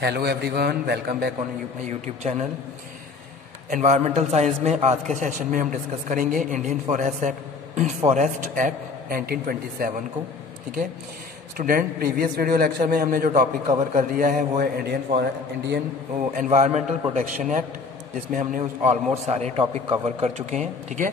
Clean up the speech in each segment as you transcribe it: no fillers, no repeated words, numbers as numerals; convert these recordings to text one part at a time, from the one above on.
Hello everyone, welcome back on my YouTube channel. Environmental science में आज के session में हम डिस्कस करेंगे इंडियन फॉरेस्ट एक्ट 1927 को। ठीक है स्टूडेंट, प्रीवियस वीडियो लेक्चर में हमने जो टॉपिक कवर कर लिया है वो है इंडियन एनवायरमेंटल प्रोटेक्शन एक्ट, जिसमें हमने ऑलमोस्ट सारे टॉपिक कवर कर चुके हैं। ठीक है,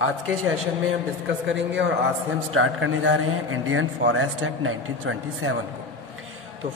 आज के सेशन में हम डिस्कस करेंगे और आज से हम स्टार्ट करने जा रहे हैं इंडियन फॉरेस्ट एक्ट 1927 को। तो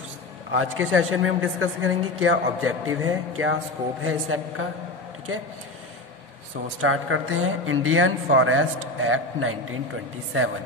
आज के सेशन में हम डिस्कस करेंगे क्या ऑब्जेक्टिव है, क्या स्कोप है इस एक्ट का। ठीक है, सो स्टार्ट करते हैं। Indian forest act 1927,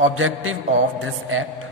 objective of this act.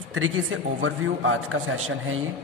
एक तरीके से ओवरव्यू आज का सेशन है ये।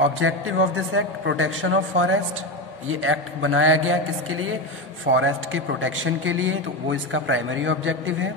Objective of this act, protection of forest. ये एक्ट बनाया गया किसके लिए? फॉरेस्ट के प्रोटेक्शन के लिए, तो वो इसका प्राइमरी ऑब्जेक्टिव है।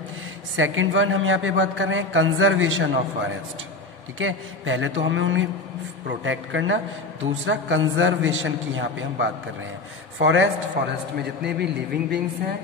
सेकंड वन हम यहाँ पे बात कर रहे हैं कंजर्वेशन ऑफ फॉरेस्ट। ठीक है, पहले तो हमें उन्हें प्रोटेक्ट करना, दूसरा कंजर्वेशन की यहाँ पे हम बात कर रहे हैं। फॉरेस्ट में जितने भी लिविंग बींग्स हैं,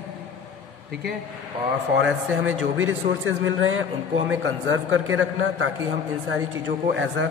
ठीक है, और फॉरेस्ट से हमें जो भी रिसोर्सेज मिल रहे हैं उनको हमें कंजर्व करके रखना, ताकि हम इन सारी चीज़ों को एज अ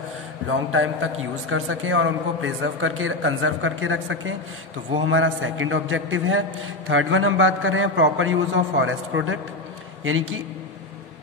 लॉन्ग टाइम तक यूज़ कर सकें और उनको प्रिजर्व करके कंजर्व करके रख सकें। तो वो हमारा सेकंड ऑब्जेक्टिव है। थर्ड वन हम बात कर रहे हैं proper use of forest product, यानी कि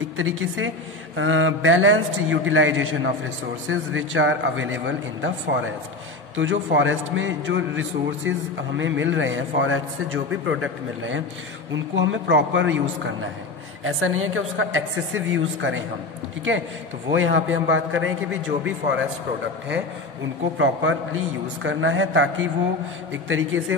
एक तरीके से balanced utilization of resources which are available in the forest. तो जो फॉरेस्ट में जो रिसोर्सेज हमें मिल रहे हैं, फॉरेस्ट से जो भी प्रोडक्ट मिल रहे हैं, उनको हमें प्रॉपर यूज़ करना है। ऐसा नहीं है कि उसका एक्सेसिव यूज़ करें हम। ठीक है, तो वो यहाँ पे हम बात कर रहे हैं कि भाई जो भी फॉरेस्ट प्रोडक्ट है उनको प्रॉपरली यूज़ करना है, ताकि वो एक तरीके से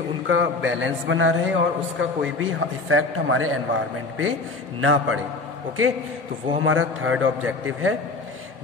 उनका बैलेंस बना रहे और उसका कोई भी इफेक्ट हमारे एनवायरनमेंट पे ना पड़े। ओके, तो वो हमारा थर्ड ऑब्जेक्टिव है।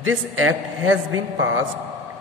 This act has been passed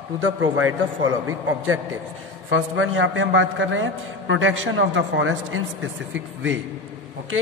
to the provide the following objectives. First one यहाँ पे हम बात कर रहे हैं protection of the forest in specific way. Okay,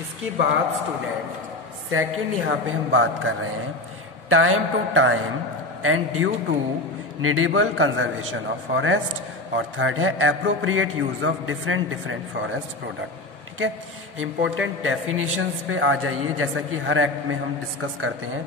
इसके बाद स्टूडेंट सेकंड यहाँ पे हम बात कर रहे हैं time to time and due to needable conservation of forest, और थर्ड है appropriate use of different forest product. ठीक है, इंपॉर्टेंट डेफिनेशंस पे आ जाइए। जैसा कि हर एक्ट में हम डिस्कस करते हैं,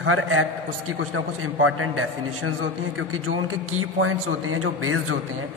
हर एक्ट उसकी कुछ ना कुछ इंपॉर्टेंट डेफिनेशंस होती हैं, क्योंकि जो उनके की पॉइंट्स होते हैं, जो बेस्ड होते हैं,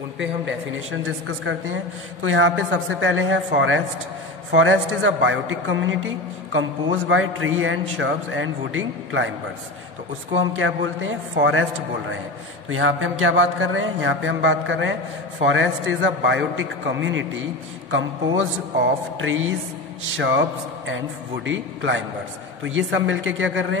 उन पे हम डेफिनेशन डिस्कस करते हैं। तो यहाँ पे सबसे पहले है forest. Forest is a biotic community compose by tree and shrubs and वुडिंग क्लाइंबर्स। तो उसको हम क्या बोलते हैं? फॉरेस्ट बोल रहे हैं। तो यहाँ पे हम क्या बात कर रहे हैं? यहाँ पे हम बात कर रहे हैं forest is a biotic community compose of trees, shrubs and woody climbers. तो ये सब मिलके क्या कर रहे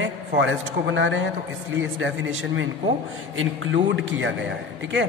हैं? फॉरेस्ट को बना रहे हैं। तो इसलिए इस डेफिनेशन में इनको इंक्लूड किया गया है। ठीक है,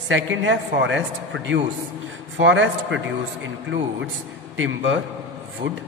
सेकंड है forest produce. Forest produce includes timber, would,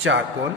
charcoal,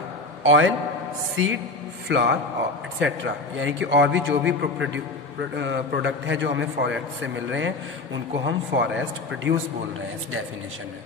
oil, seed, flower etcetera, यानी कि और भी जो भी प्रोडक्ट है जो हमें फॉरेस्ट से मिल रहे हैं उनको हम फॉरेस्ट प्रोड्यूस बोल रहे हैं इस डेफिनेशन में।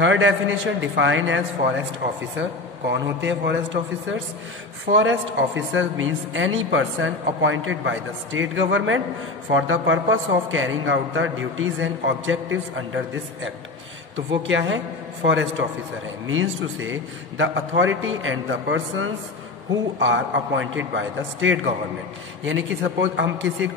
Third definition define as forest officer. कौन होते हैं forest officers? Forest officer means any person appointed by the state government for the purpose of carrying out the duties and objectives under this act. तो वो क्या है? Forest officer है। Means to say the authority and the persons who are appointed by the state government. यानी कि suppose हम किसी एक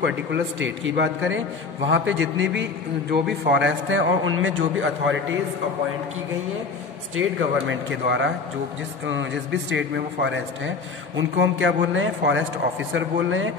पर्टिकुलर स्टेट की बात करें, वहाँ पे जितने भी जो भी फॉरेस्ट हैं और उनमें जो भी अथॉरिटीज़ अपॉइंट की गई हैं स्टेट गवर्नमेंट के द्वारा, जो जिस भी स्टेट में वो फॉरेस्ट है, उनको हम क्या बोल रहे हैं? फॉरेस्ट ऑफिसर बोल रहे हैं।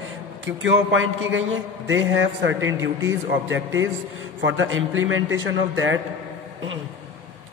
क्यों अपॉइंट की गई हैं? They have certain duties, objectives for the implementation of that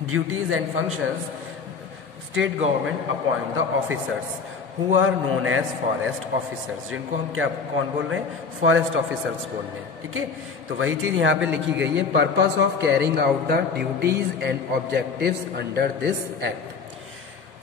duties and functions. State government appoint the officers who are known as forest officers, जिनको हम क्या कौन बोल रहे हैं? फॉरेस्ट ऑफिसर्स बोल रहे हैं। ठीक है, तो वही चीज यहाँ पे लिखी गई है, purpose of carrying out the duties and objectives under this act.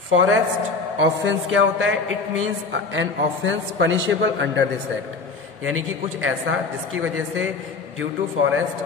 Forest offence क्या होता है? It means an offence punishable under this act, यानी कि कुछ ऐसा जिसकी वजह से due to forest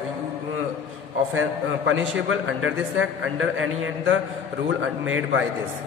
punishable under this act under any and the rule made by this.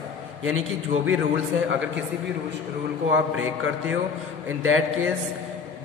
यानी कि जो भी रूल्स हैं, अगर किसी भी रूल को आप ब्रेक करते हो, in that case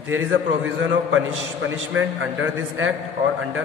there is a provision of punishment under this act और under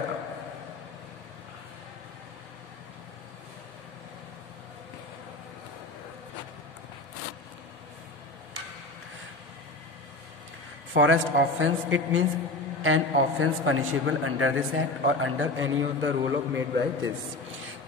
Forest offense, it means an offense punishable under this act or under any of the rule of made by this.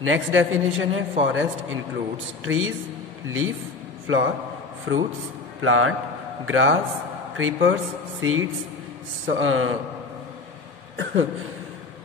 Next definition है forest includes trees, leaf, flower, fruits, plant, grass, creepers, seeds,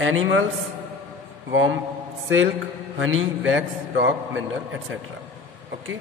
animals, worm, silk, honey, wax, rock, mineral, etc. Okay,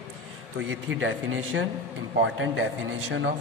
तो ये थी definition, important definition of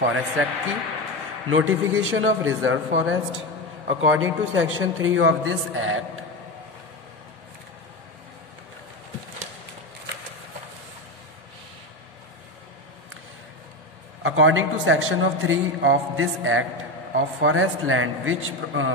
forest act की. Notification of reserve forest according to section 3 of this act. According to section of 3 of this act of forest land, which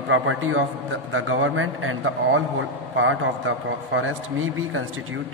property of the government and the all whole part of the forest may be constituted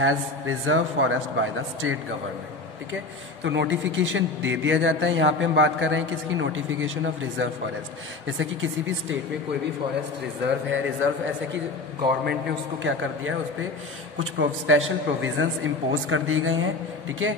as reserve forest by the state government. ठीक है, तो notification दे दिया जाता है. यहाँ पे हम बात कर रहे हैं किसकी, नोटिफिकेशन ऑफ रिजर्व फॉरेस्ट. जैसे कि किसी भी स्टेट में कोई भी फॉरेस्ट रिजर्व है, रिजर्व ऐसे कि गवर्नमेंट ने उसको क्या कर दिया है, उस पर कुछ स्पेशल प्रोविजंस इम्पोज कर दिए गए हैं. ठीक है,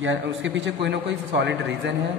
या उसके पीछे कोई ना कोई सॉलिड रीज़न है.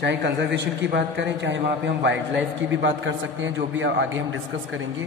चाहे कंजर्वेशन की बात करें, चाहे वहाँ पे हम वाइल्ड लाइफ की भी बात कर सकते हैं, जो भी आगे हम डिस्कस करेंगे.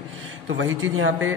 तो वही चीज़ यहाँ पे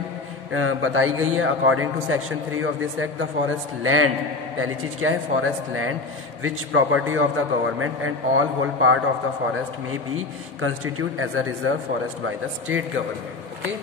बताई गई है. According to section 3 of this act, the forest land, पहली चीज़ क्या है, forest land which property of the government and all whole part of the forest में be constitute as a reserve forest by the state government. Okay,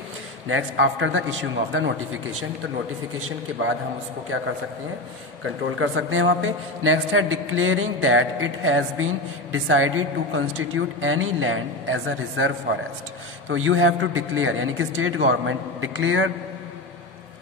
next after the issuing of the notification, तो notification के बाद हम उसको क्या कर सकते हैं, कंट्रोल कर सकते हैं वहाँ पे. नेक्स्ट है declaring that it has been decided to constitute any land as a reserve forest. तो यू हैव टू डिक्लेयर, यानी कि state government declare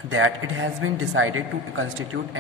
that it has been decided to constitute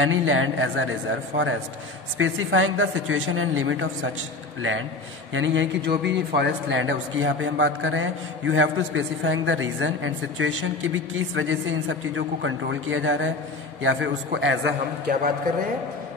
any land as a reserve forest, specifying the situation and limit of such land. यानी ये कि जो भी forest land है उसकी यहाँ पे हम बात कर रहे हैं. You have to specifying the reason and situation कि भी किस वजह से इन सब चीज़ों को कंट्रोल किया जा रहा है, या फिर उसको एज अ हम क्या बात कर रहे हैं,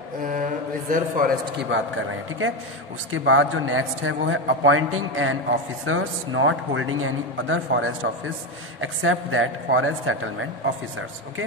रिजर्व फॉरेस्ट की बात कर रहे हैं. ठीक है, उसके बाद जो नेक्स्ट है वो है appointing an officers not holding any other forest office except that forest settlement officers. Okay,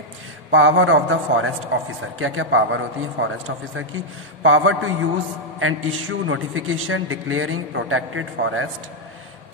power of the forest officer, क्या क्या पावर होती है फॉरेस्ट ऑफिसर की. Power to use and issue notification declaring protected forest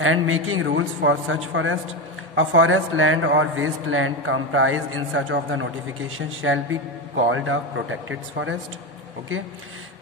and making rules for such forest. A forest land or waste land comprised in such of the notification shall be called a protected forest. Okay,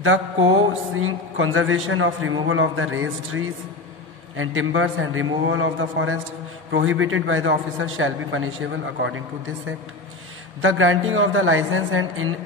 the conservation of removal of the raised trees and timbers and removal of the forest prohibited by the officer shall be punishable according to this act. The granting of the license and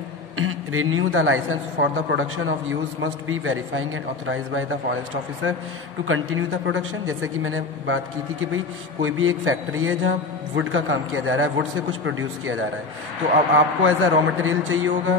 renew the license for the production of use must be verifying and authorized by the forest officer to continue the production. जैसे कि मैंने बात की थी कि भाई कोई भी एक फैक्ट्री है जहाँ वुड का काम किया जा रहा है, वुड से कुछ प्रोड्यूस किया जा रहा है, तो अब आपको एज अ रॉ मटेरियल चाहिए होगा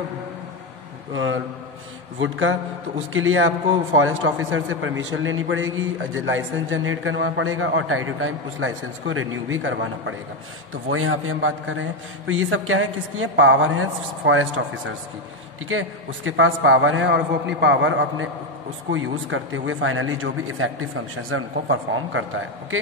वुड का, तो उसके लिए आपको फॉरेस्ट ऑफिसर से परमिशन लेनी पड़ेगी, लाइसेंस जनरेट करवाना पड़ेगा और टाइम टू टाइम उस लाइसेंस को रिन्यू भी करवाना पड़ेगा. तो वो यहाँ पे हम बात कर रहे हैं. तो ये सब क्या है, किसकी है, पावर है फॉरेस्ट ऑफिसर्स की. ठीक है, उसके पास पावर है और वो अपनी पावर अपने उसको यूज़ करते हुए फाइनली जो भी इफेक्टिव फंक्शंस है उनको परफॉर्म करता है. Okay,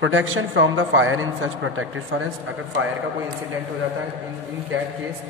protection from the fire in such protected forest. अगर फायर का कोई इंसिडेंट हो जाता है, in that case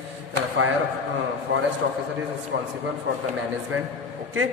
fire forest officer is responsible for the management. Okay,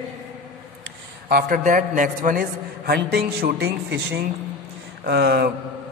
after that next one is hunting, shooting, fishing,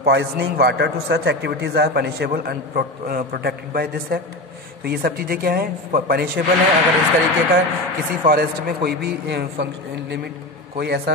poisoning water to such activities are punishable and protected by this act. तो ये सब चीज़ें क्या है, punishable है. अगर इस तरीके का किसी फॉरेस्ट में कोई भी लिमिट कोई ऐसा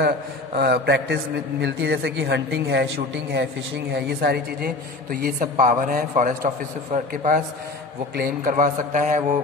प्रैक्टिस मिलती है, जैसे कि हंटिंग है, शूटिंग है, फिशिंग है, ये सारी चीज़ें, तो ये सब पावर है फॉरेस्ट ऑफिसर के पास. वो क्लेम करवा सकता है, वो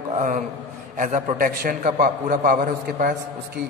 एज अ प्रोटेक्शन का पूरा पावर है उसके पास, उसकी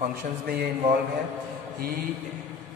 फंक्शंस में ये इन्वॉल्व है. He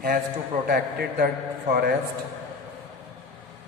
has to protected the forest.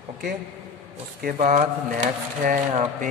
Okay, उसके बाद नेक्स्ट है यहाँ पे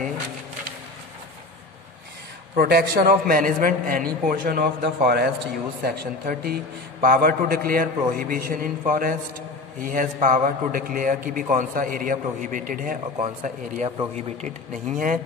protection of management any portion of the forest use section 30. Power to declare prohibition in forest. He has power to declare कि भी कौन सा एरिया प्रोहिबिटेड है और कौन सा एरिया प्रोहिबिटेड नहीं है।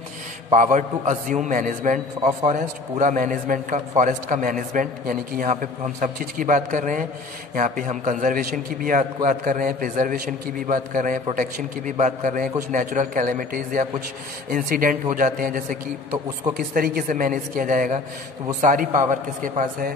Power to assume management of forest, पूरा मैनेजमेंट का, फॉरेस्ट का मैनेजमेंट, यानी कि यहाँ पे हम सब चीज़ की बात कर रहे हैं। यहाँ पे हम कंजर्वेशन की भी बात कर रहे हैं, प्रिजर्वेशन की भी बात कर रहे हैं, प्रोटेक्शन की भी बात कर रहे हैं। कुछ नेचुरल कैलेमिटीज़ या कुछ इंसिडेंट हो जाते हैं जैसे कि, तो उसको किस तरीके से मैनेज किया जाएगा, तो वो सारी पावर किसके पास है,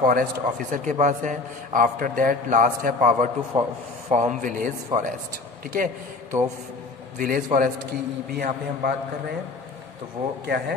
फॉरेस्ट ऑफिसर के पास है। आफ्टर दैट लास्ट है power to form village forest, ठीक है। तो विलेज फॉरेस्ट की भी यहाँ पे हम बात कर रहे हैं, तो वो क्या है,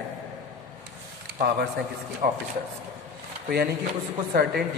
पावर्स हैं किसकी, ऑफिसर्स की। तो यानी कि कुछ सर्टेन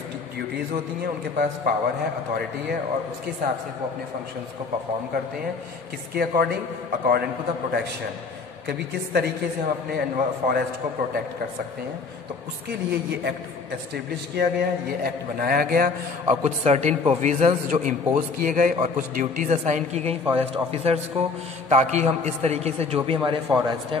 ड्यूटीज़ होती हैं, उनके पास पावर है, अथॉरिटी है, और उसके हिसाब से वो अपने फंक्शंस को परफॉर्म करते हैं। किसके according, according to the protection, कभी किस तरीके से हम अपने फॉरेस्ट को प्रोटेक्ट कर सकते हैं। तो उसके लिए ये एक्ट एस्टेब्लिश किया गया, ये एक्ट बनाया गया, और कुछ सर्टेन प्रोविजंस जो इम्पोज किए गए और कुछ ड्यूटीज़ असाइन की गई फॉरेस्ट ऑफिसर्स को, ताकि हम इस तरीके से जो भी हमारे फॉरेस्ट हैं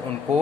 उनको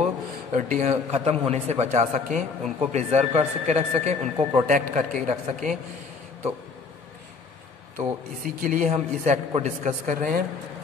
ख़त्म होने से बचा सकें, उनको प्रिजर्व कर सके रख सकें, उनको प्रोटेक्ट करके रख सकें। तो इसी के लिए हम इस एक्ट को डिस्कस कर रहे हैं।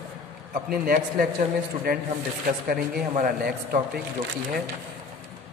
अपने नेक्स्ट लेक्चर में स्टूडेंट हम डिस्कस करेंगे हमारा नेक्स्ट टॉपिक, जो कि है,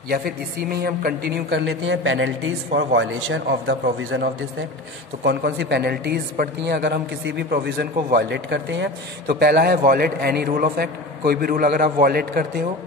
या फिर इसी में ही हम कंटिन्यू कर लेते हैं, penalties for violation of the provision of this act. तो कौन कौन सी पेनल्टीज़ पड़ती हैं अगर हम किसी भी प्रोविज़न को वायलेट करते हैं। तो पहला है wallet any rule of act, कोई भी रूल अगर आप वॉलेट करते हो।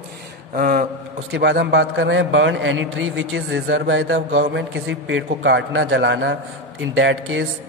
उसके बाद हम बात कर रहे हैं burn any tree which is reserve by the government, किसी पेड़ को काटना, जलाना, इन that case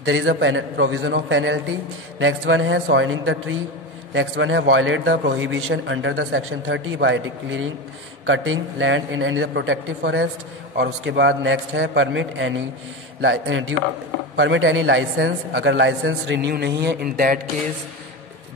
there is a provision of penalty. Next one है soiling the tree. Next one है violate the prohibition under the section 30 by declaring cutting land in any protective forest. और उसके बाद next है permit any license, अगर license renew नहीं है, in that case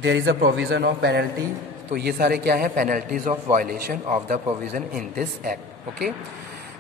there is a provision of penalty. तो ये सारे क्या है, penalties of violation of the provision in this act. Okay?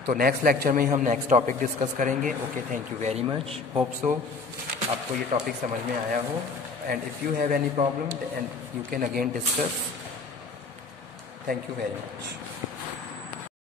तो नेक्स्ट लेक्चर में हम नेक्स्ट टॉपिक डिस्कस करेंगे। Okay, thank you very much. Hope so आपको ये टॉपिक समझ में आया हो, and if you have any problem and you can again discuss. Thank you very much.